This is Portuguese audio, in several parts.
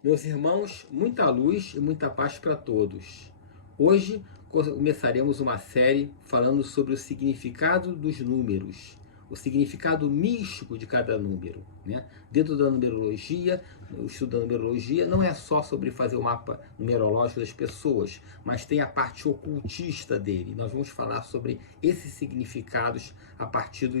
Meus irmãos, muita luz e muita paz para todos. Hoje começaremos uma série falando sobre o significado dos números, o significado místico de cada número, né? Dentro da numerologia, o estudo da numerologia não é só sobre fazer o mapa numerológico das pessoas, mas tem a parte ocultista dele. Nós vamos falar sobre esses significados a partir do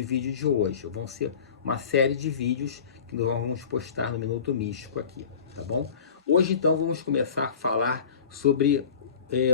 vídeo de hoje. Vão ser uma série de vídeos que nós vamos postar no Minuto Místico aqui, tá bom? Hoje, então, vamos começar a falar sobre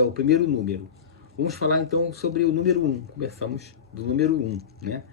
o primeiro número. Vamos falar, então, sobre o número 1. Começamos do número 1, né?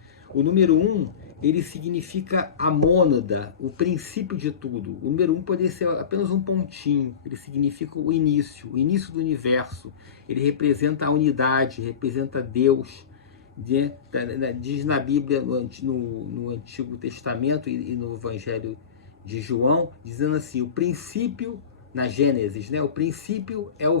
O número 1, ele significa a mônada, o princípio de tudo. O número 1 pode ser apenas um pontinho, ele significa o início do universo. Ele representa a unidade, representa Deus. Diz na Bíblia, no Antigo Testamento e no Evangelho de João, dizendo assim, o princípio, na Gênesis, né? O princípio é o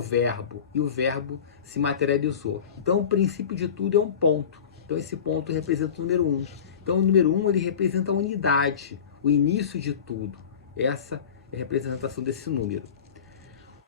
verbo, e o verbo se materializou. Então, o princípio de tudo é um ponto. Então, esse ponto representa o número 1. Então, o número 1, ele representa a unidade, o início de tudo. Essa é a representação desse número.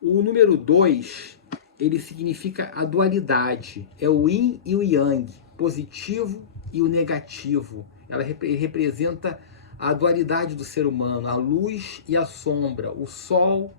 O número 2, ele significa a dualidade. É o yin e o yang, positivo e o negativo. Ele representa a dualidade do ser humano, a luz e a sombra, o sol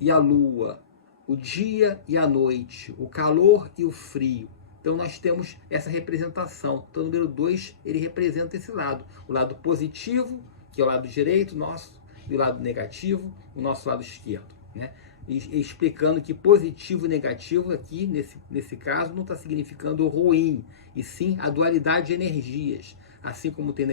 e a lua, o dia e a noite, o calor e o frio. Então nós temos essa representação. Então o número 2, ele representa esse lado. O lado positivo, que é o lado direito nosso, e o lado negativo, o nosso lado esquerdo, né? E explicando que positivo e negativo aqui, nesse caso, não está significando ruim, e sim a dualidade de energias. Assim como tem na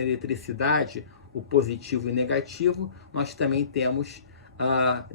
eletricidade o positivo e negativo, nós também temos na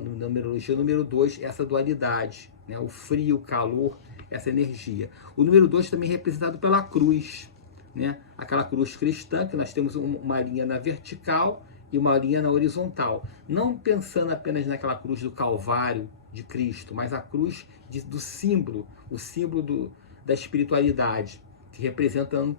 numerologia número 2 essa dualidade, né? O frio, o calor, essa energia. O número 2 também é representado pela cruz, né? Aquela cruz cristã, que nós temos uma linha na vertical e uma linha na horizontal. Não pensando apenas naquela cruz do Calvário de Cristo, mas a cruz do símbolo, o símbolo da espiritualidade, que representando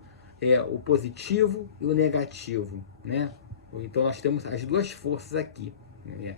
o positivo e o negativo, né? Então nós temos as duas forças aqui, né?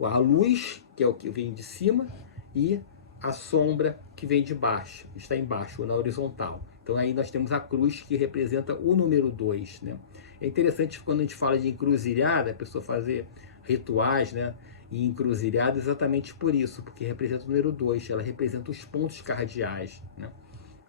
A luz, que é o que vem de cima, e a sombra que vem de baixo, está embaixo, na horizontal. Então aí nós temos a cruz, que representa o número 2, né? É interessante quando a gente fala de encruzilhada, a pessoa fazer rituais, né? E encruzilhada exatamente por isso, porque representa o número 2, ela representa os pontos cardeais, né?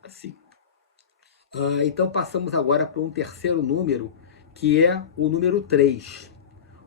Assim. Então passamos agora para um terceiro número, que é o número 3.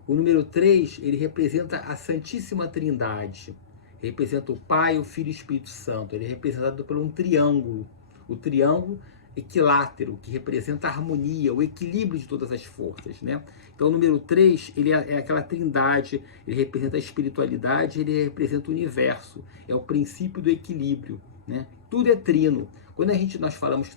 O número 3, ele representa a Santíssima Trindade. Representa o Pai, o Filho e o Espírito Santo. Ele é representado por um triângulo. O triângulo equilátero, que representa a harmonia, o equilíbrio de todas as forças, né? Então o número 3, ele é aquela trindade, ele representa a espiritualidade, ele representa o universo. É o princípio do equilíbrio, né? Tudo é trino. Quando nós falamos que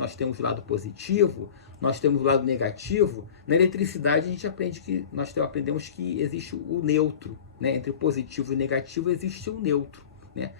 nós temos o lado positivo, nós temos o lado negativo, na eletricidade a gente aprende que aprendemos que existe o neutro, né? Entre o positivo e o negativo existe um neutro, né?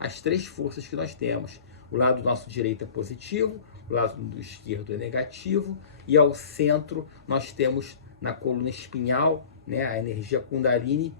As três forças que nós temos. O lado do nosso direito é positivo, o lado do esquerdo é negativo, e ao centro nós temos na coluna espinhal, né, a energia Kundalini,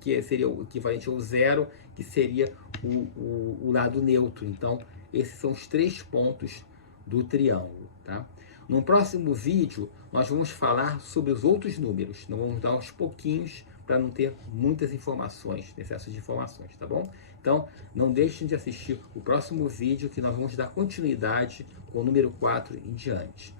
que seria o equivalente ao zero, que seria o lado neutro. Então, esses são os 3 pontos do triângulo, tá? No próximo vídeo, nós vamos falar sobre os outros números. Nós vamos dar aos pouquinhos para não ter muitas informações, excesso de informações, tá bom? Então, não deixem de assistir o próximo vídeo, que nós vamos dar continuidade com o número 4 em diante.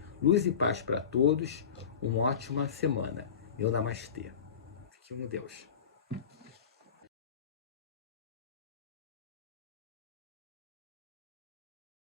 Luz e paz para todos, uma ótima semana. Meu Namastê. Fique com Deus.